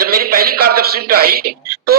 जब मेरी पहली कार जब स्विफ्ट आई तो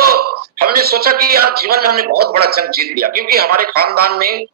हमने सोचा कि यार जीवन में हमने बहुत बड़ा जंग जीत लिया, क्योंकि हमारे खानदान में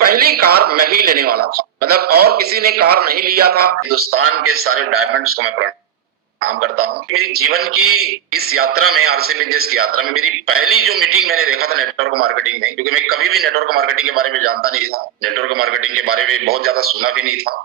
पहली कार मैं ही लेने वाला था, मतलब और किसी ने कार नहीं लिया था। हिंदुस्तान के सारे डायमंड्स को मैं प्रणाम करता हूँ। मेरी जीवन की इस यात्रा में, आरसी बिजनेस की यात्रा में, मेरी पहली जो मीटिंग मैंने देखा था नेटवर्क मार्केटिंग में, क्योंकि मैं कभी भी नेटवर्क मार्केटिंग के बारे में जानता नहीं था, नेटवर्क मार्केटिंग के बारे में बहुत ज्यादा सुना भी नहीं था।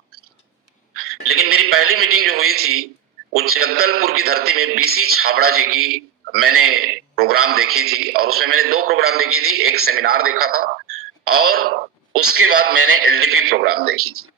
लेकिन मेरी पहली मीटिंग जो हुई थी वो जगदलपुर की धरती में बीसी छाबड़ा जी की मैंने प्रोग्राम देखी थी, और उसमें मैंने 2 प्रोग्राम देखी थी। एक सेमिनार देखा था और उसके बाद मैंने एलडीपी प्रोग्राम देखी थी।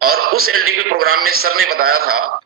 और उस एलडीपी प्रोग्राम में सर ने बताया था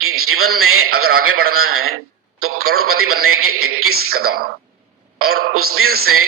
कि जीवन में अगर आगे बढ़ना है तो करोड़पति बनने के 21 कदम। और उस दिन से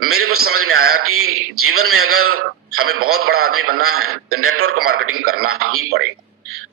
मेरे को समझ में आया कि जीवन में अगर हमें बहुत बड़ा आदमी बनना है तो नेटवर्क मार्केटिंग करना ही पड़ेगा।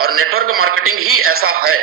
और नेटवर्क मार्केटिंग ही ऐसा है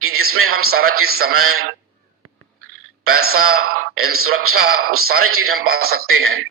कि जिसमें हम सारा चीज, समय, पैसा एवं सुरक्षा, वो सारे चीज हम पा सकते हैं।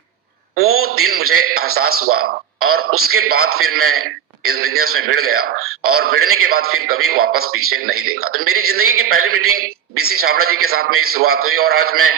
वो दिन मुझे एहसास हुआ और उसके बाद फिर मैं इस बिजनेस में भिड़ गया, और भिड़ने के बाद फिर कभी वापस पीछे नहीं देखा। तो मेरी जिंदगी की पहली मीटिंग बीसी छाबड़ा जी के साथ में शुरुआत हुई, और आज मैं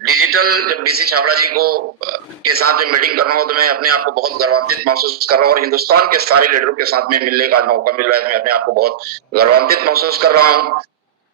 डिजिटल जब बीसी छाबड़ा जी को के साथ में मीटिंग कर रहा हूँ तो मैं अपने आप को बहुत गर्वान्वित महसूस कर रहा हूँ, और हिंदुस्तान के सारे लीडरों के साथ में मिलने का मौका मिल रहा है। मैं अपने आप को बहुत गर्वान्वित महसूस कर रहा हूँ,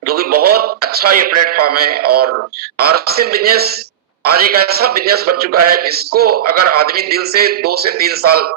क्योंकि बहुत अच्छा ये प्लेटफॉर्म है। और आरसी बिजनेस आज एक ऐसा बिजनेस बन चुका है जिसको अगर आदमी दिल से 2 से 3 साल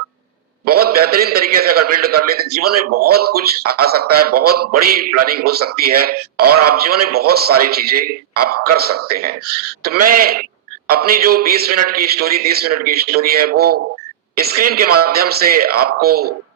बहुत बेहतरीन तरीके से अगर बिल्ड कर ले तो जीवन में बहुत कुछ आ सकता है, बहुत बड़ी प्लानिंग हो सकती है, और आप जीवन में बहुत सारी चीजें आप कर सकते हैं। तो मैं अपनी जो 20 मिनट की स्टोरी, 30 मिनट की स्टोरी है, वो स्क्रीन के माध्यम से आपको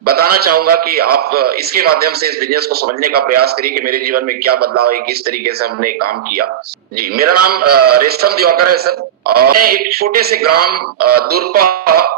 बताना चाहूंगा कि आप इसके माध्यम से इस बिजनेस को समझने का प्रयास करिए कि मेरे जीवन में क्या बदलाव है, किस तरीके से हमने काम किया। जी, मेरा नाम रेशम दिवाकर है सर, और मैं एक छोटे से ग्राम दूरपा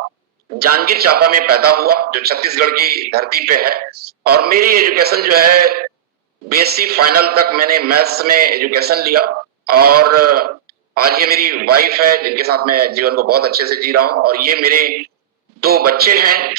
जांजगीर चांपा में पैदा हुआ, जो छत्तीसगढ़ की धरती पे है। और मेरी एजुकेशन जो है बीएससी फाइनल तक मैंने मैथ्स में एजुकेशन लिया, और आज ये मेरी वाइफ है जिनके साथ मैं जीवन को बहुत अच्छे से जी रहा हूँ, और ये मेरे 2 बच्चे हैं,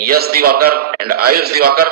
यश दिवाकर एंड आयुष दिवाकर,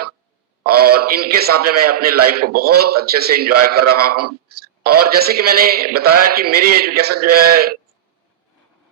और इनके साथ में मैं अपने लाइफ को बहुत अच्छे से एंजॉय कर रहा हूँ। और जैसे कि मैंने बताया कि मेरी एजुकेशन जो है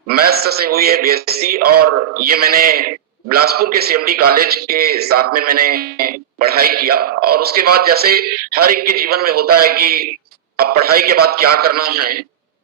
मैथ्स से हुई है बीएससी, और ये मैंने बिलासपुर के सीएमडी कॉलेज के साथ में मैंने पढ़ाई किया। और उसके बाद जैसे हर एक के जीवन में होता है कि अब पढ़ाई के बाद क्या करना है,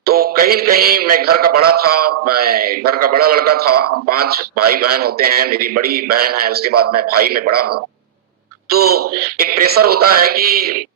तो कहीं न कहीं मैं घर का बड़ा था, मैं घर का बड़ा लड़का था। हम 5 भाई बहन होते हैं, मेरी बड़ी बहन है, उसके बाद मैं भाई में बड़ा हूँ। तो एक प्रेशर होता है कि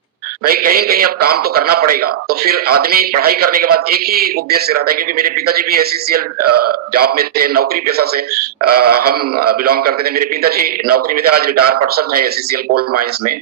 भाई कहीं कहीं अब काम तो करना पड़ेगा। तो फिर आदमी पढ़ाई करने के बाद एक ही उद्देश्य रहता है, क्योंकि मेरे पिताजी भी एससीसीएल जॉब में थे, नौकरी पेशा से हम बिलोंग करते थे। मेरे पिताजी नौकरी में थे, आज रिटायर पर्सन है एससीसीएल कोल माइंस में।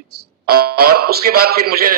और उसके बाद फिर मुझे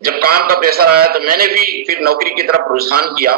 जब काम का प्रेशर आया तो मैंने भी फिर नौकरी की तरफ रुझान किया।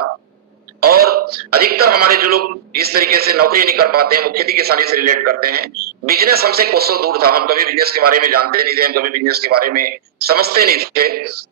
और अधिकतर हमारे जो लोग इस तरीके से नौकरी नहीं कर पाते हैं वो खेती किसानी से रिलेट करते हैं। बिजनेस हमसे कोसों दूर था, हम कभी बिजनेस के बारे में जानते नहीं थे, हम कभी बिजनेस के बारे में समझते नहीं थे।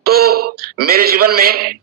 तो मेरे जीवन में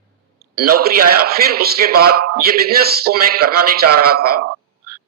नौकरी आया, फिर उसके बाद ये बिजनेस को मैं करना नहीं चाह रहा था।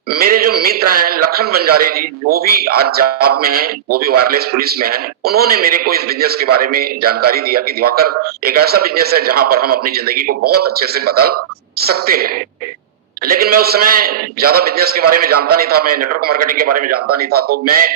मेरे जो मित्र हैं लखन बंजारे जी, वो भी आज जॉब में हैं, वो भी वायरलेस पुलिस में हैं, उन्होंने मेरे को इस बिजनेस के बारे में जानकारी दिया कि दिवाकर एक ऐसा बिजनेस है जहां पर हम अपनी जिंदगी को बहुत अच्छे से बदल सकते हैं। लेकिन मैं उस समय ज्यादा बिजनेस के बारे में जानता नहीं था, मैं नेटवर्क मार्केटिंग के बारे में जानता नहीं था, तो मैं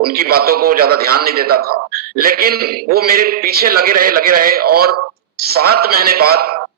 उनकी बातों को ज्यादा ध्यान नहीं देता था। लेकिन वो मेरे पीछे लगे रहे, और 7 महीने बाद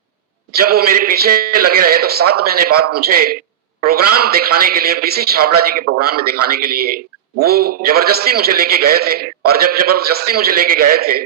जब वो मेरे पीछे लगे रहे तो 7 महीने बाद मुझे प्रोग्राम दिखाने के लिए, बीसी छाबड़ा जी के प्रोग्राम में दिखाने के लिए वो जबरदस्ती मुझे लेके गए थे। और जब जबरदस्ती मुझे लेके गए थे,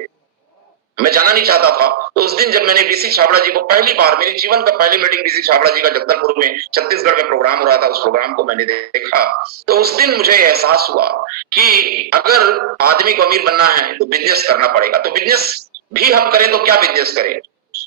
मैं जाना नहीं चाहता था। तो उस दिन जब मैंने बीसी छाबड़ा जी को पहली बार, मेरे जीवन का पहली मीटिंग बीसी छाबड़ा जी का जगदलपुर में छत्तीसगढ़ में प्रोग्राम हो रहा था, उस प्रोग्राम को मैंने देखा, तो उस दिन मुझे एहसास हुआ कि अगर आदमी को अमीर बनना है तो बिजनेस करना पड़ेगा। तो बिजनेस भी हम करें तो क्या बिजनेस करें?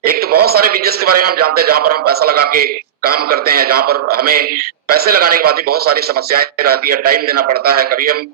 एक तो बहुत सारे बिजनेस के बारे में हम जानते हैं जहां पर हम पैसा लगा के काम करते हैं, जहां पर हमें पैसे लगाने के बाद भी बहुत सारी समस्याएं रहती है, टाइम देना पड़ता है, कभी हम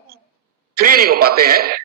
फ्री नहीं हो पाते हैं।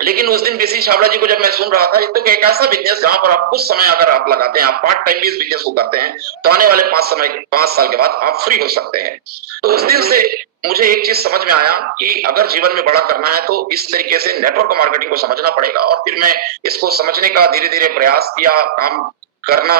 लेकिन उस दिन बीसी छाबड़ा जी को जब मैं सुन रहा था, तो एक ऐसा बिजनेस जहां पर आप कुछ समय अगर आप लगाते हैं, आप पार्ट टाइम भी इस बिजनेस को करते हैं, तो आने वाले 5 साल के बाद आप फ्री हो सकते हैं। तो उस दिन से मुझे एक चीज समझ में आया कि अगर जीवन में बड़ा करना है तो इस तरीके से नेटवर्क मार्केटिंग को समझना पड़ेगा। और फिर मैं इसको समझने का धीरे धीरे प्रयास किया, काम करना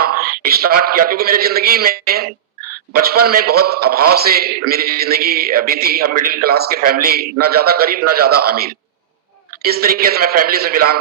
स्टार्ट किया, क्योंकि मेरी जिंदगी में बचपन में बहुत अभाव से मेरी जिंदगी बीती। हम मिडिल क्लास की फैमिली, ना ज्यादा गरीब ना ज्यादा अमीर, इस तरीके से मैं फैमिली से बिलोंग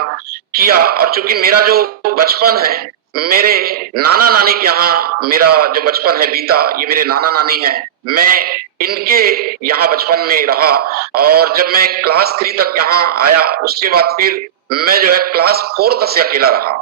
किया। और चूंकि मेरा जो बचपन है, मेरे नाना नानी के यहाँ मेरा जो बचपन है बीता, ये मेरे नाना नानी हैं, मैं इनके यहाँ बचपन में रहा। और जब मैं क्लास 3 तक यहाँ आया, उसके बाद फिर मैं जो है क्लास 4 तक से अकेला रहा।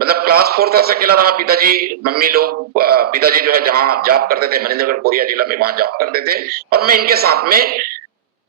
मतलब क्लास 4 तक से अकेला रहा। पिताजी मम्मी लोग, पिताजी जो है जहाँ जॉब करते थे, मनिंद्रगढ़ कोरिया जिला में, वहां जॉब करते थे, और मैं इनके साथ में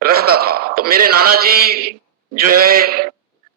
रहता था। तो मेरे नाना जी जो है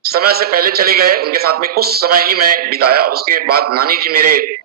समय से पहले चले गए, उनके साथ में कुछ समय ही मैं बिताया। उसके बाद नानी जी मेरे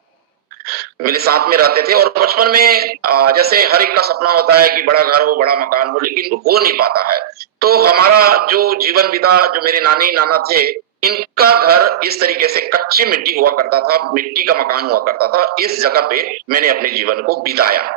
मेरे साथ में रहते थे। और बचपन में जैसे हर एक का सपना होता है कि बड़ा घर हो, बड़ा मकान हो, लेकिन हो नहीं पाता है। तो हमारा जो जीवन बीता, जो मेरे नानी नाना थे, इनका घर इस तरीके से कच्ची मिट्टी हुआ करता था, मिट्टी का मकान हुआ करता था। इस जगह पे मैंने अपने जीवन को बिताया।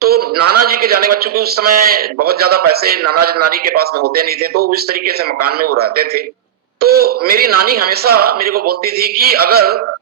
तो नाना जी के जाने के बाद, चूंकि उस समय बहुत ज्यादा पैसे नाना नानी के पास में होते नहीं थे, तो इस तरीके से मकान में वो रहते थे। तो मेरी नानी हमेशा मेरे को बोलती थी कि अगर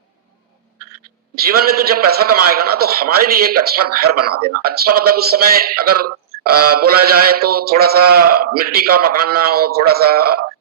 जीवन में तू जब पैसा कमाएगा ना, तो हमारे लिए एक अच्छा घर बना देना। अच्छा मतलब उस समय अगर बोला जाए तो थोड़ा सा मिट्टी का मकान ना हो, थोड़ा सा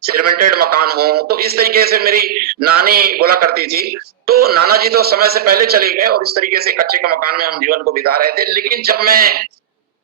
सीमेंटेड मकान हो। तो इस तरीके से मेरी नानी बोला करती थी। तो नाना जी तो समय से पहले चले गए, और इस तरीके से कच्चे का मकान में हम जीवन को बिता रहे थे। लेकिन जब मैं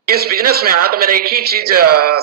इस बिजनेस में आया, तो मेरा एक ही चीज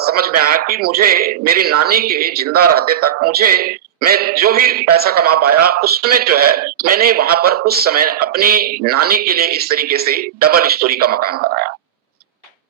समझ में आया कि मुझे मेरी नानी के जिंदा रहते तक मुझे, मैं जो भी पैसा कमा पाया उसमें जो है, मैंने वहां पर उस समय अपनी नानी के लिए इस तरीके से डबल स्टोरी का मकान बनाया।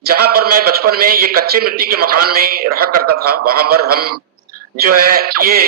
जहां पर मैं बचपन में ये कच्चे मिट्टी के मकान में रहा करता था, वहां पर हम जो है ये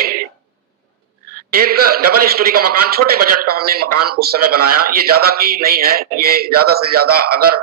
एक डबल स्टोरी का मकान, छोटे बजट का हमने मकान उस समय बनाया। ये ज्यादा की नहीं है, ये ज्यादा से ज्यादा अगर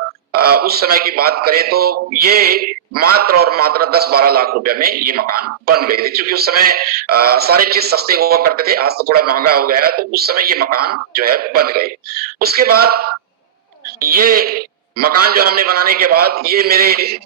उस समय की बात करें तो ये मात्र और मात्र 10-12 लाख रुपए में ये मकान बन गए थे। क्योंकि उस समय सारे चीज सस्ते हुआ करते थे, आज तो थोड़ा महंगा हो गया है। तो उस समय ये मकान जो है बन गए। उसके बाद ये मकान जो हमने बनाने के बाद, ये मेरे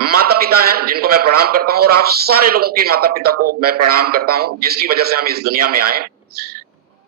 माता पिता हैं जिनको मैं प्रणाम करता हूं, और आप सारे लोगों के माता पिता को मैं प्रणाम करता हूं, जिसकी वजह से हम इस दुनिया में आए।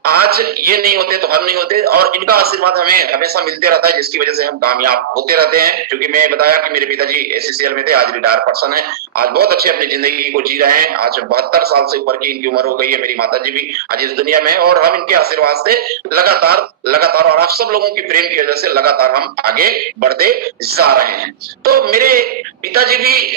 आज ये नहीं होते तो हम नहीं होते, और इनका आशीर्वाद हमें हमेशा मिलते रहता है, जिसकी वजह से हम कामयाब होते रहते हैं। क्योंकि मैं बताया कि मेरे पिताजी एससीसीएल में थे, आज रिटायर पर्सन है, आज बहुत अच्छे अपनी जिंदगी को जी रहे हैं। आज 72 साल से ऊपर की इनकी उम्र हो गई है। मेरी माता जी भी आज इस दुनिया में है, और हम इनके आशीर्वाद से लगातार लगातार और आप सब लोगों की प्रेम की वजह से लगातार हम आगे बढ़ते जा रहे हैं। तो मेरे पिताजी भी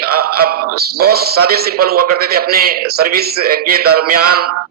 बहुत सादे सिंपल हुआ करते थे। अपने सर्विस के दरमियान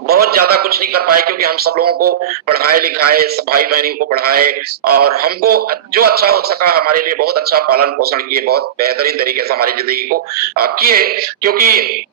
बहुत ज्यादा कुछ नहीं कर पाए, क्योंकि हम सब लोगों को पढ़ाए लिखाए, भाई बहनों को पढ़ाए, और हमको जो अच्छा हो सका हमारे लिए बहुत अच्छा पालन पोषण किए, बहुत बेहतरीन तरीके से हमारी जिंदगी को किए। क्योंकि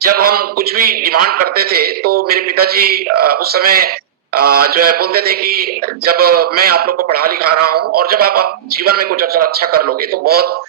जब हम कुछ भी डिमांड करते थे, तो मेरे पिताजी उस समय जो है बोलते थे कि जब मैं आप लोग को पढ़ा लिखा रहा हूं, और जब आप जीवन में कुछ अच्छा कर लोगे तो बहुत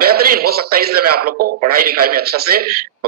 बेहतरीन हो सकता है, इसलिए मैं आप लोग को पढ़ाई लिखाई में अच्छा से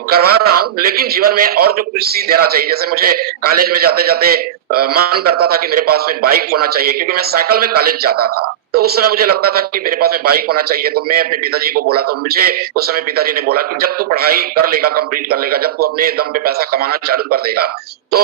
करवा रहा हूं। लेकिन जीवन में और जो कुछ सीख देना चाहिए, जैसे मुझे कॉलेज में जाते जाते मन करता था कि मेरे पास में बाइक होना चाहिए, क्योंकि मैं साइकिल में कॉलेज जाता था। तो उस समय मुझे लगता था कि मेरे पास में बाइक होना चाहिए। तो मैं अपने पिताजी को बोला, तो मुझे उस समय पिताजी ने बोला कि जब तू पढ़ाई कर लेगा, कंप्लीट कर लेगा, जब तू अपने दम पे पैसा कमाना चालू कर देगा, तो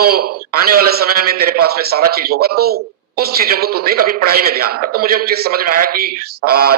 आने वाले समय में तेरे पास में सारा चीज होगा, तो उस चीजों को तू देख, अभी पढ़ाई में ध्यान कर। तो मुझे एक चीज समझ में आया कि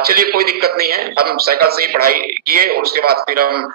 चलिए कोई दिक्कत नहीं है। हम साइकिल से ही पढ़ाई किए, और उसके बाद फिर हम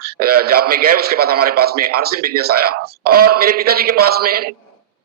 जॉब में गए। उसके बाद हमारे पास में आरसी बिजनेस आया, और मेरे पिताजी के पास में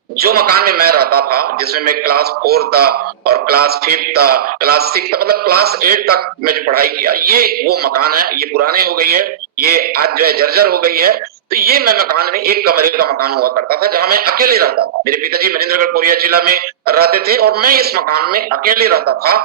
जो मकान में मैं रहता था, जिसमें मैं क्लास 4 था और क्लास 5 था, क्लास 6 था, मतलब क्लास 8 तक मैं जो पढ़ाई किया, ये वो मकान है। ये पुराने हो गई है, ये आज जो है जर्जर हो गई है। तो ये मैं मकान में एक कमरे का मकान हुआ करता था, जहां मैं अकेले रहता था। मेरे पिताजी मनिंद्रगढ़ कोरिया जिला में रहते थे, और मैं इस मकान में अकेले रहता था।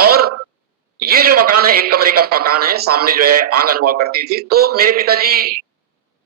और ये जो मकान है, एक कमरे का मकान है, सामने जो है आंगन हुआ करती थी। तो मेरे पिताजी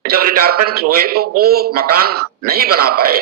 जब रिटायरमेंट हुए तो वो मकान नहीं बना पाए,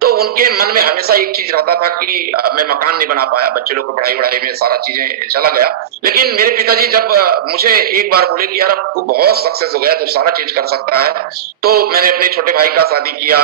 तो उनके मन में हमेशा एक चीज रहता था कि मैं मकान नहीं बना पाया, बच्चे लोग को पढ़ाई वढ़ाई में सारा चीजें चला गया। लेकिन मेरे पिताजी जब मुझे एक बार बोले कि यार अब तू बहुत सक्सेस हो गया, तू सारा चीज कर सकता है, तो मैंने अपने छोटे भाई का शादी किया।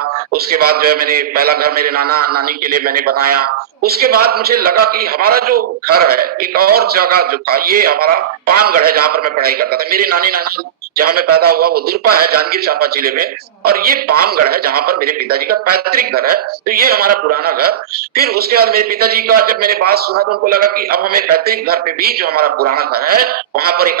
उसके बाद जो है मैंने पहला घर मेरे नाना नानी के लिए मैंने बनाया। उसके बाद मुझे लगा कि हमारा जो घर है एक और जगह जो था, ये हमारा पामगढ़ है जहां पर मैं पढ़ाई करता था। मेरे नानी नाना जहां मैं पैदा हुआ वो दुर्पा है, जांजगीर चांपा जिले में, और ये पामगढ़ है जहां पर मेरे पिताजी का पैतृक घर है। तो ये हमारा पुराना घर। फिर उसके बाद मेरे पिताजी का जब मैंने बात सुना तो उनको लगा कि अब हमें पैतृक घर पे भी जो हमारा पुराना घर है वहां पर एक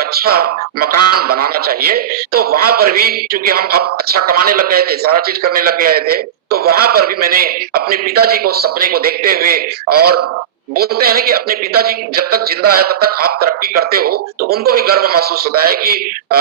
अच्छा मकान बनाना चाहिए। तो वहां पर भी चूंकि हम अब अच्छा कमाने लग गए थे, सारा चीज करने लग गए थे, तो वहां पर भी मैंने अपने पिताजी को सपने को देखते हुए, और बोलते हैं ना कि अपने पिताजी जब तक जिंदा है तब तक आप तरक्की करते हो, तो उनको भी गर्व महसूस होता है कि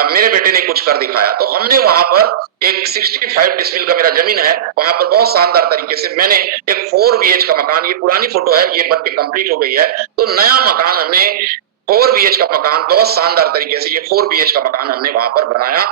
मेरे बेटे ने कुछ कर दिखाया। तो हमने वहां पर एक 65 डिसमिल का मेरा जमीन है, वहां पर बहुत शानदार तरीके से मैंने एक 4 BH का मकान, ये पुरानी फोटो है, ये बन के कंप्लीट हो गई है, तो नया मकान हमने 4 BH का मकान बहुत शानदार तरीके से, ये 4 BH का मकान हमने वहां पर बनाया।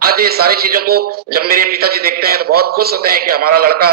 आज ये सारी चीजों को जब मेरे पिताजी देखते हैं तो बहुत खुश होते हैं कि हमारा लड़का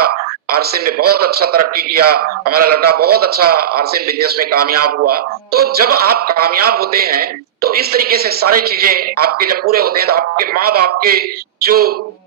आरसी में बहुत अच्छा तरक्की किया, हमारा लड़का बहुत अच्छा आरसी बिजनेस में कामयाब हुआ। तो जब आप कामयाब होते हैं तो इस तरीके से सारी चीजें आपके जब पूरे होते हैं तो आपके माँ बाप के जो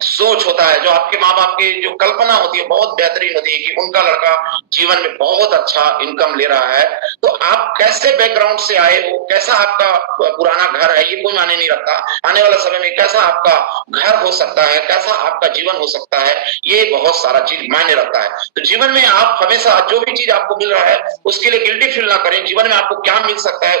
सोच होता है, जो आपके माँ बाप की जो कल्पना होती है बहुत बेहतरीन होती है कि उनका लड़का जीवन में बहुत अच्छा इनकम ले रहा है। तो आप कैसे बैकग्राउंड से आए हो, कैसा आपका पुराना घर है, ये कोई मायने नहीं रखता। आने वाला समय में कैसा आपका घर हो सकता है, कैसा आपका जीवन हो सकता है, ये बहुत सारा चीज मायने रखता है। तो जीवन में आप हमेशा जो भी चीज आपको मिल रहा है उसके लिए गिल्टी फील ना करें। जीवन में आपको क्या मिल सकता है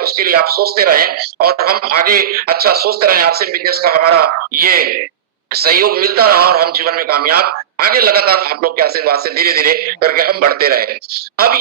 उसके लिए आप सोचते रहें, और हम आगे अच्छा सोचते रहें। आरसी बिजनेस का हमारा ये सहयोग मिलता रहा और हम जीवन में कामयाब आगे लगातार आप लोग के आशीर्वाद से धीरे धीरे करके हम बढ़ते रहे। अब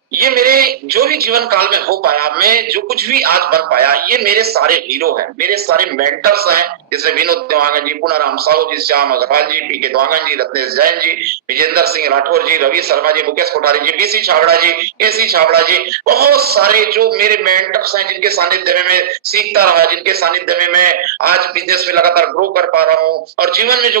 ये मेरे जो भी जीवन काल में हो पाया, मैं जो कुछ भी आज बन पाया, ये मेरे सारे हीरो हैं, मेरे सारे मेंटर्स हैं, जैसे विनोद देवांगन जी, पूनाराम साहू जी, श्याम अग्रवाल जी, पीके देवांगन जी, रत्नेश जैन जी, विजेंद्र सिंह राठौर जी, रवि शर्मा जी, मुकेश कोठारी जी, बीसी छाबड़ा जी, एसी छाबड़ा जी, बहुत सारे जो मेरे मेंटर्स हैं जिनके सानिध्य में मैं सीखता रहा, जिनके सानिध्य में मैं आज बिजनेस में लगातार ग्रो कर पा रहा हूँ और जीवन में जो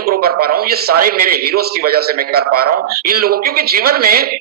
ग्रो कर पा रहा हूँ, ये सारे मेरे हीरोज की वजह से मैं कर पा रहा हूँ। इन लोगों, क्योंकि जीवन में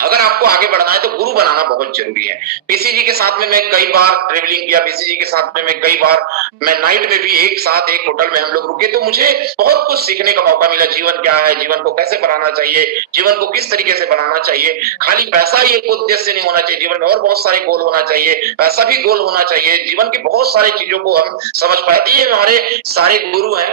अगर आपको आगे बढ़ना है तो गुरु बनाना बहुत जरूरी है। पीसीजी के साथ में मैं कई बार ट्रेवलिंग किया, पीसीजी के साथ में मैं कई बार मैं नाइट में भी एक साथ एक होटल में हम लोग रुके, तो मुझे बहुत कुछ सीखने का मौका मिला। जीवन क्या है, जीवन को कैसे बनाना चाहिए, जीवन को किस तरीके से बनाना चाहिए। खाली पैसा ही एक उद्देश्य नहीं होना चाहिए, जीवन में और बहुत सारे गोल होना चाहिए, पैसा भी गोल होना चाहिए। जीवन की बहुत सारी चीजों को हम समझ पाते हैं। ये हमारे सारे गुरु हैं,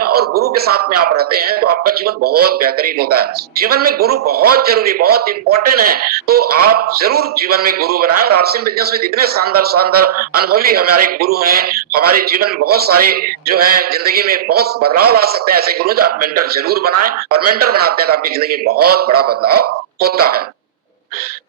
और गुरु के साथ में आप रहते हैं तो आपका जीवन बहुत बेहतरीन होता है। जीवन में गुरु बहुत जरूरी, बहुत इंपॉर्टेंट है। तो आप जरूर जीवन में गुरु बनाएं, और आरसी बिजनेस में इतने शानदार शानदार अनुभवी हमारे गुरु हैं, हमारे जीवन में बहुत सारे जो है जिंदगी में बहुत बदलाव ला सकते हैं। ऐसे गुरु आप मेंटर जरूर बनाएं, और मेंटर बनाते हैं तो आपकी जिंदगी में बहुत बड़ा बदलाव होता है।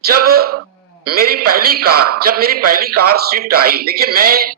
जब मेरी पहली कार स्विफ्ट आई, देखिए मैं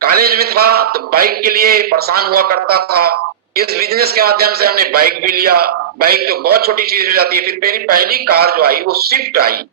कॉलेज में था तो बाइक के लिए परेशान हुआ करता था। इस बिजनेस के माध्यम से हमने बाइक भी लिया। बाइक तो बहुत छोटी चीज हो जाती है। फिर मेरी पहली कार जो आई वो स्विफ्ट आई।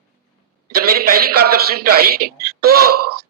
जब मेरी पहली कार जब स्विफ्ट आई तो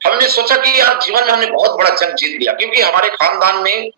हमने सोचा कि यार जीवन में हमने बहुत बड़ा जंग जीत लिया, क्योंकि हमारे खानदान में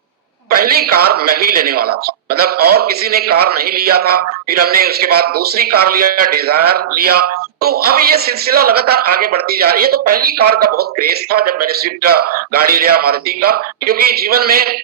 पहली कार मैं ही लेने वाला था, मतलब और किसी ने कार नहीं लिया था। फिर हमने उसके बाद दूसरी कार लिया, डिजायर लिया। तो अब ये सिलसिला लगातार आगे बढ़ती जा रही है। तो पहली कार का बहुत क्रेज था जब मैंने स्विफ्ट गाड़ी लिया मारुति का, क्योंकि जीवन में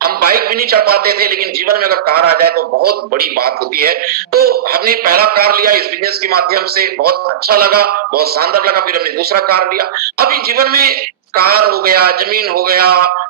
हम बाइक भी नहीं चढ़ पाते थे, लेकिन जीवन में अगर कार आ जाए तो बहुत बड़ी बात होती है। तो हमने पहला कार लिया इस बिजनेस के माध्यम से, बहुत अच्छा लगा, बहुत शानदार लगा। फिर हमने दूसरा कार लिया। अभी जीवन में कार हो गया, जमीन हो गया,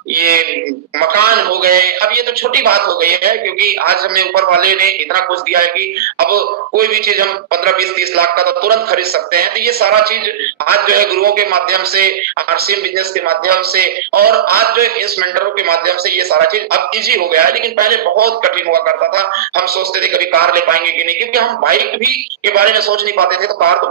ये मकान हो गए, अब ये तो छोटी बात हो गई है, क्योंकि आज हमें ऊपर वाले ने इतना कुछ दिया है कि अब कोई भी चीज हम 15, 20, 30 लाख का तो तुरंत खरीद सकते हैं। तो ये सारा चीज आज जो है गुरुओं के माध्यम से, आरसीएम बिजनेस के माध्यम से, और आज जो इस मेंटरों के माध्यम से ये सारा चीज अब इजी हो गया है। लेकिन पहले बहुत कठिन हुआ करता था। हम सोचते थे कभी कार ले पाएंगे कि नहीं, क्योंकि हम बाइक भी के बारे में सोच नहीं पाते थे, तो कार तो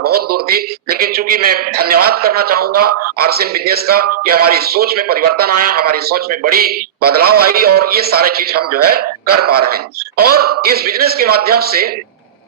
बहुत दूर थी। लेकिन चूंकि मैं धन्यवाद करना चाहूंगा आरसीएम बिजनेस का कि हमारी सोच में परिवर्तन आया, हमारी सोच में बड़ी बदलाव आई, और ये सारे चीज हम जो है कर पा रहे हैं। और इस बिजनेस के माध्यम से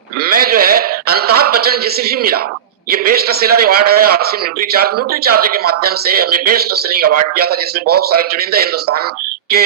मैं जो है अमिताभ बच्चन जिसे भी मिला, ये बेस्ट सेलर अवार्ड है आरसीएम न्यूट्रीचार्ज के माध्यम से हमने बेस्ट सेलिंग अवार्ड किया था, जिसमें बहुत सारे चुनिंदा हिंदुस्तान के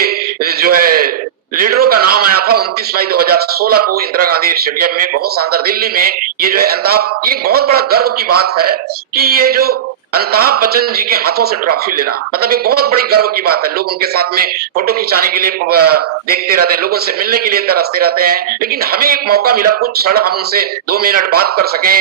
जो है लीडरों का नाम आया था 29 मई 2016 को इंदिरा गांधी स्टेडियम में, बहुत शानदार दिल्ली में। ये जो है अमिताभ, ये बहुत बड़ा गर्व की बात है कि ये जो अमिताभ बच्चन जी के हाथों से ट्रॉफी लेना, मतलब ये बहुत बड़ी गर्व की बात है। लोग उनके साथ में फोटो खिंचाने के लिए देखते रहते हैं, लोगों से मिलने के लिए तरसते रहते हैं, लेकिन हमें एक मौका मिला, कुछ क्षण हम उनसे 2 मिनट बात कर सके,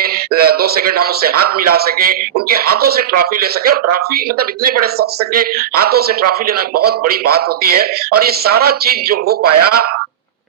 2 सेकंड हम उससे हाथ मिला सके, उनके हाथों से ट्रॉफी ले सके। और ट्रॉफी मतलब इतने बड़े शख्स के हाथों से ट्रॉफी लेना बहुत बड़ी बात होती है। और ये सारा चीज जो हो पाया,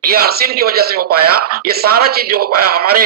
ये आरसीएम की वजह से हो पाया। ये सारा चीज जो हो पाया हमारे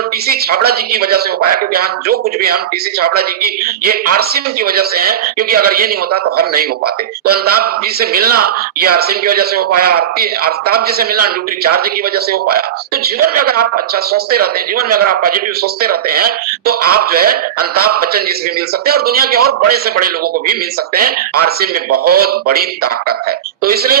टीसी छाबड़ा जी की वजह से हो पाया, क्योंकि हम जो कुछ भी हम टीसी छाबड़ा जी की ये आरसीएम की वजह से है, क्योंकि अगर ये नहीं होता तो हम नहीं हो पाते। तो अमिताभ जी से मिलना ये आरसीएम की वजह से हो पाया, अमिताभ जी से मिलना न्यूट्री चार्ज की वजह से हो पाया। तो जीवन में अगर आप अच्छा सोचते रहते हैं, जीवन में अगर आप पॉजिटिव सोचते रहते हैं, तो आप जो है अमिताभ बच्चन जी से भी मिल सकते हैं और दुनिया के और बड़े से बड़े लोगों को भी मिल सकते हैं। आरसीएम में बहुत बड़ी ताकत है। तो इसलिए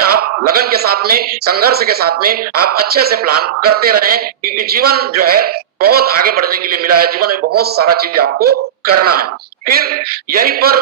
आप लगन के साथ में, संघर्ष के साथ में आप अच्छे से प्लान करते रहें, क्योंकि जीवन जो है बहुत आगे बढ़ने के लिए मिला है। जीवन में बहुत सारा चीज आपको करना है। फिर यहीं पर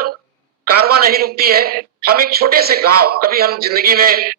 कारवां नहीं रुकती है। हम एक छोटे से गांव, कभी हम जिंदगी में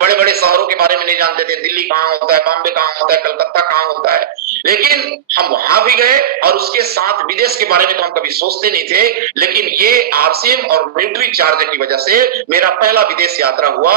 बड़े बड़े शहरों के बारे में नहीं जानते थे, दिल्ली कहाँ होता है, बॉम्बे कहाँ होता है, कलकत्ता कहाँ होता है, लेकिन हम वहां भी गए और उसके साथ विदेश के बारे में तो हम कभी सोचते नहीं थे। लेकिन ये आरसीएम और न्यूट्री चार्ज की वजह से मेरा पहला विदेश यात्रा हुआ,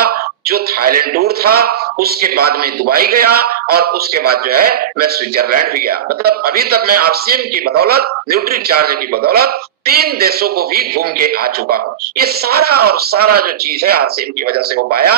जो थाईलैंड टूर था। उसके बाद में दुबई गया और उसके बाद जो है मैं स्विट्जरलैंड भी गया। मतलब अभी तक मैं आरसीएम की बदौलत, न्यूट्री चार्ज की बदौलत 3 देशों को भी घूम के आ चुका हूं। ये सारा और सारा जो चीज है आरसीएम की वजह से हो पाया।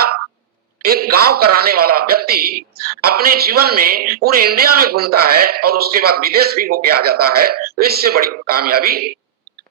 एक गांव कराने वाला व्यक्ति अपने जीवन में पूरे इंडिया में घूमता है और उसके बाद विदेश भी होके आ जाता है, तो इससे बड़ी कामयाबी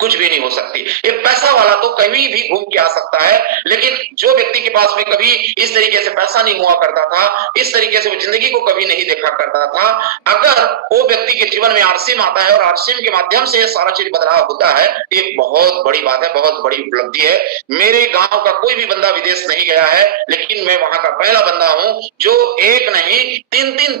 कुछ भी नहीं हो सकती। एक पैसा वाला तो कभी भी घूम के आ सकता है, लेकिन जो व्यक्ति के पास में कभी इस तरीके से पैसा नहीं हुआ करता था, इस तरीके से वो जिंदगी को कभी नहीं देखा करता था, अगर वो व्यक्ति के जीवन में आरसीएम आता है और आरसीएम के माध्यम से सारा चीज बदलाव होता है, ये बहुत बड़ी बात है, बहुत बड़ी उपलब्धि है। मेरे गांव का कोई भी बंदा विदेश नहीं गया है, लेकिन मैं वहां का पहला बंदा हूं जो एक नहीं 3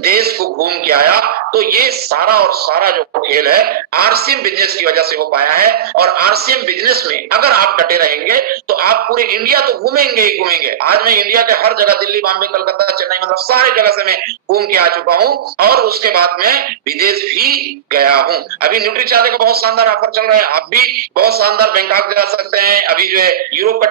देश को घूम के आया। तो ये सारा और सारा जो खेल है आरसीएम बिजनेस की वजह से हो पाया है। और आरसीएम बिजनेस में अगर आप डटे रहेंगे तो आप पूरे इंडिया तो घूमेंगे ही घूमेंगे। आज मैं इंडिया के हर जगह, दिल्ली, बॉम्बे, कलकत्ता, चेन्नई, मतलब सारे जगह से मैं घूम के आ चुका हूं और उसके बाद में विदेश भी गया हूं। अभी न्यूट्री चार्ज का बहुत शानदार ऑफर चल रहा है, आप भी बहुत शानदार बैंकॉक जा सकते हैं। अभी जो है यूरोप का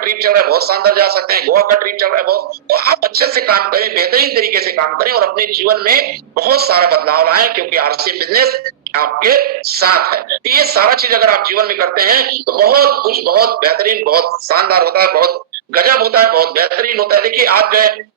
ट्रिप चल रहा है, बहुत शानदार जा सकते हैं। गोवा का ट्रिप चल रहा है बहुत। तो आप अच्छे से काम करें, बेहतरीन तरीके से काम करें और अपने जीवन में बहुत सारा बदलाव लाएं, क्योंकि आरसीएम बिजनेस आपके साथ है। तो ये सारा चीज अगर आप जीवन में करते हैं तो बहुत कुछ, बहुत बेहतरीन, बहुत शानदार होता है, बहुत गजब होता है, बहुत बेहतरीन होता है। देखिए आज जो है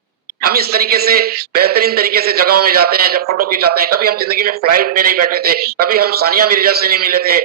हम इस तरीके से बेहतरीन तरीके से जगहों में जाते हैं, जब फोटो खिंचाते हैं, कभी हम जिंदगी में फ्लाइट में नहीं बैठे थे, कभी हम सानिया मिर्जा से नहीं मिले थे।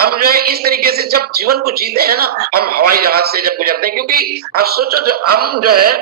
हम जो है इस तरीके से जब जीवन को जीते हैं ना, हम हवाई जहाज से जब गुजरते हैं, क्योंकि आप सोचो जो हम जो है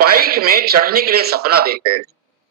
बाइक में चढ़ने के लिए सपना देखते हैं,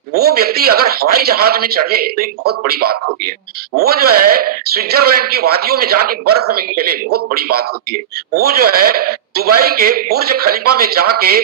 वो व्यक्ति अगर हवाई जहाज में चढ़े तो एक बहुत बड़ी बात होती है। वो जो है स्विट्जरलैंड की वादियों में जाके बर्फ में खेले, बहुत बड़ी बात होती है। वो जो है दुबई के बुर्ज खलीफा में जाके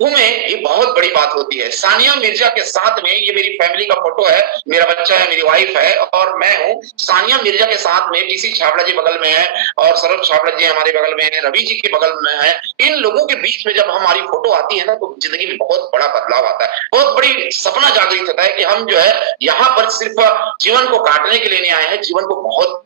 घूमे, ये बहुत बड़ी बात होती है। सानिया मिर्जा के साथ में, ये मेरी फैमिली का फोटो है, मेरा बच्चा है, मेरी वाइफ है और मैं हूँ। सानिया मिर्जा के साथ में टीसी छाबड़ा जी बगल में है और सौरभ छाबड़ा जी हमारे बगल में है, रवि जी के बगल में है। इन लोगों के बीच में जब हमारी फोटो आती है ना, तो जिंदगी में बहुत बड़ा बदलाव आता है, बहुत बड़ी सपना जागृत होता है कि हम जो है यहाँ पर सिर्फ जीवन को काटने के लिए नहीं आए हैं, जीवन को बहुत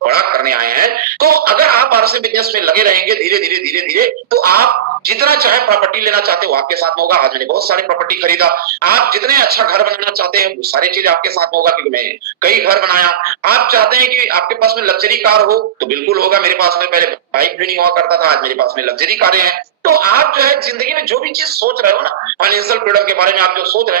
बड़ा करने आए हैं। तो अगर आप आरसीएम बिजनेस में लगे रहेंगे धीरे धीरे धीरे धीरे, तो आप जितना चाहे प्रॉपर्टी लेना चाहते हो आपके साथ में होगा। आज मैंने बहुत सारी प्रॉपर्टी खरीदा। आप जितने अच्छा घर बनाना चाहते हैं वो सारी चीज आपके साथ में होगा, क्योंकि मैं कई घर बनाया। आप चाहते हैं कि आपके पास में लग्जरी कार हो तो बिल्कुल होगा। मेरे पास में पहले बाइक भी नहीं हुआ करता था, आज मेरे पास में लग्जरी कारें हैं। तो आप जो है जिंदगी में जो भी चीज सोच रहे हो ना, फाइनेंशियल फ्रीडम के बारे में आप जो सोच रहे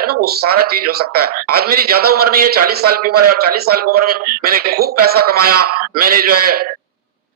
हैं ना, वो सारा चीज हो सकता है। आज मेरी ज्यादा उम्र नहीं है, 40 साल की उम्र है और 40 साल की उम्र में मैंने खूब पैसा कमाया, मैंने जो है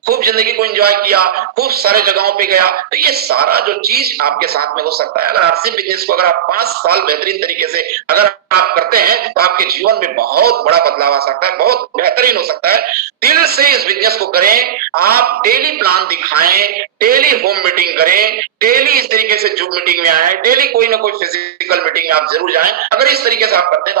खूब जिंदगी को एंजॉय किया, खूब सारे जगहों पे गया। तो ये सारा जो चीज आपके साथ में हो सकता है। अगर आरसीएम बिजनेस को अगर आप 5 साल बेहतरीन तरीके से अगर आप करते हैं तो आपके आपके जीवन में बहुत बड़ा बदलाव आ सकता है, बहुत बेहतरीन हो सकता है। दिल से इस बिजनेस को करें, आप डेली प्लान दिखाएं, डेली होम मीटिंग करें, डेली इस तरीके से जूम मीटिंग में आए, डेली कोई ना कोई फिजिकल मीटिंग में आप जरूर जाएं। अगर इस तरीके से आप करते हैं तो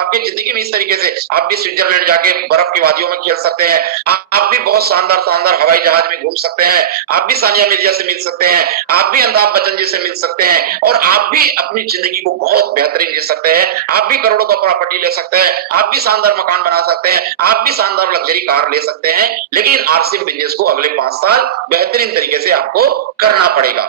आपकी जिंदगी में इस तरीके से आप भी स्विट्जरलैंड जाके बर्फ की वादियों में खेल सकते हैं, आप भी बहुत शानदार शानदार हवाई जहाज में घूम सकते हैं, आप भी सानिया मिर्जा से मिल सकते हैं, आप भी अमिताभ बच्चन जी से मिल सकते हैं, और आप भी अपनी जिंदगी को बहुत बेहतरीन जी सकते हैं। आप भी करोड़ों का प्रॉपर्टी ले सकते हैं, आप भी शानदार मकान बना सकते हैं, आप भी शानदार लग्जरी कार ले सकते हैं। लेकिन आरसीएम बिजनेस को अगले 5 साल बेहतरीन तरीके से आपको करना पड़ेगा।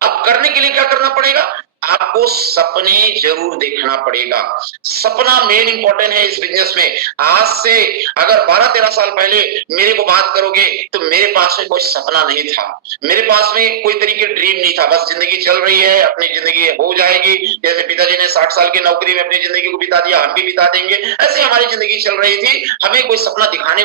अब करने के लिए क्या करना पड़ेगा? आपको सपने जरूर देखना पड़ेगा। सपना मेन इंपॉर्टेंट है इस बिजनेस में। आज से अगर 12-13 साल पहले मेरे को बात करोगे तो मेरे पास में कोई सपना नहीं था, मेरे पास में कोई तरीके ड्रीम नहीं था, बस जिंदगी चल रही है, अपनी जिंदगी हो जाएगी। जैसे पिताजी ने 60 साल की नौकरी में अपनी जिंदगी को बिता दिया, हम भी बिता देंगे, ऐसे हमारी जिंदगी चल रही थी। हमें कोई सपना दिखाने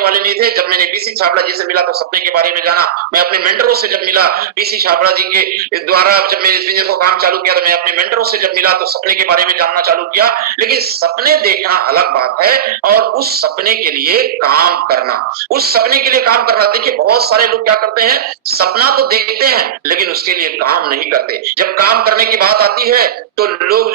वाले नहीं थे। जब मैंने पीसी छाबड़ा जी से मिला तो सपने के बारे में जाना। मैं अपने मेंटरों से जब मिला, पीसी छाबड़ा जी के द्वारा जब मैंने इस बिजनेस को काम चालू किया, तो मैं अपने मेंटरों से जब मिला तो सपने के बारे में जानना चालू किया। लेकिन सपने देखना अलग बात है और उस सपने के लिए काम करना, उस सपने के लिए काम करना। देखिए बहुत सारे लोग क्या करते हैं, सपना तो देखते हैं लेकिन उसके लिए काम नहीं करते। जब काम करने की बात आती है तो लोग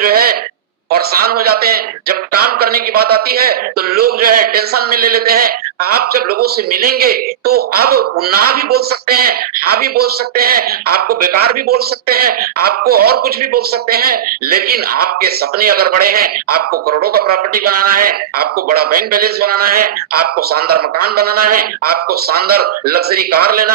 जो है परेशान हो जाते हैं, जब काम करने की बात आती है तो लोग जो है टेंशन में ले लेते हैं। आप जब लोगों से मिलेंगे तो अब ना भी बोल सकते हैं, हाँ भी बोल सकते हैं, आपको बेकार भी बोल सकते हैं, आपको और कुछ भी बोल सकते हैं। लेकिन आपके सपने अगर बड़े हैं, आपको करोड़ों का प्रॉपर्टी बनाना है, आपको बड़ा बैंक बैलेंस बनाना है, आपको शानदार मकान बनाना है, आपको शानदार लग्जरी कार लेना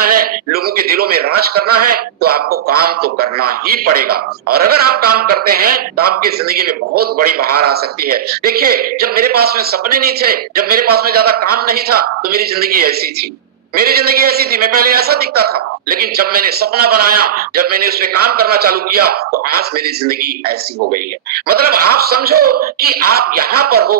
है, लोगों के दिलों में राज करना है, तो आपको काम तो करना ही पड़ेगा। और अगर आप काम करते हैं तो आपकी जिंदगी में बहुत बड़ी बहार आ सकती है। देखिए जब मेरे पास में सपने नहीं थे, जब मेरे पास में ज्यादा काम नहीं था, तो मेरी जिंदगी ऐसी थी, मेरी जिंदगी ऐसी थी। मैं पहले ऐसा दिखता था, लेकिन जब मैंने सपना बनाया, जब मैंने उस पर काम करना चालू किया, तो आज मेरी जिंदगी ऐसी हो गई है। मतलब आप समझो कि आप यहां पर हो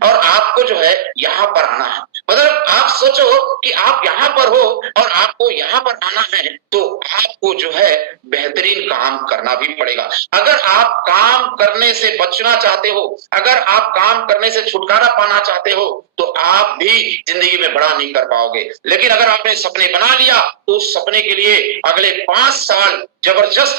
और आपको जो है यहां पर आना है। मतलब आप सोचो कि आप यहां पर हो और आपको यहां पर आना है, तो आपको जो है बेहतरीन काम करना भी पड़ेगा। अगर आप काम करने से बचना चाहते हो, अगर आप काम करने से छुटकारा पाना चाहते हो, तो आप भी जिंदगी में बड़ा नहीं कर पाओगे। लेकिन अगर आपने सपने बना लिया तो उस सपने के लिए अगले 5 साल जबरदस्त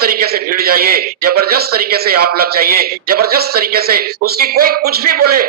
तरीके से भिड़ जाइए, जबरदस्त तरीके से आप लग जाइए, जबरदस्त तरीके से उसकी कोई कुछ भी बोले,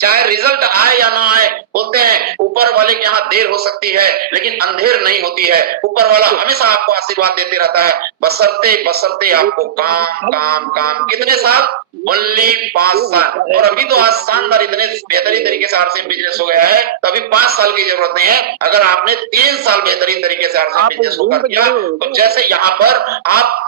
चाहे रिजल्ट आए या ना आए। बोलते हैं ऊपर वाले के यहाँ देर हो सकती है लेकिन अंधेर नहीं होती है। ऊपर वाला हमेशा आपको आशीर्वाद देते रहता है, बशर्ते बशर्ते आपको काम काम काम। कितने साल? ओनली 5 साल। और अभी तो आज शानदार इतने बेहतरीन तरीके से आरसीएम बिजनेस हो गया है, तो अभी 5 साल की जरूरत नहीं है। अगर आपने 3 साल बेहतरीन तरीके से आरसीएम बिजनेस को कर दिया, तो जैसे यहाँ पर आप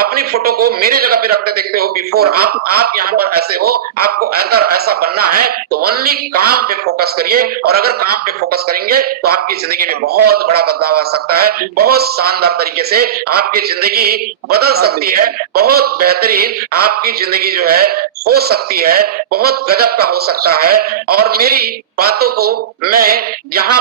अपनी फोटो को मेरे जगह पे रखते देखते हो बिफोर, आप यहाँ पर ऐसे हो, आपको अगर ऐसा बनना है तो ओनली काम पे फोकस करिए। और अगर काम पे फोकस करेंगे तो आपकी जिंदगी में बहुत बड़ा बदलाव आ सकता है, बहुत शानदार तरीके से आपकी जिंदगी बदल सकती है, बहुत बेहतरीन आपकी जिंदगी जो है हो सकती है, बहुत गजब का हो सकता है। और मेरी बातों को मैं यहाँ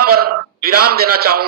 पर विराम देना चाहूंगा।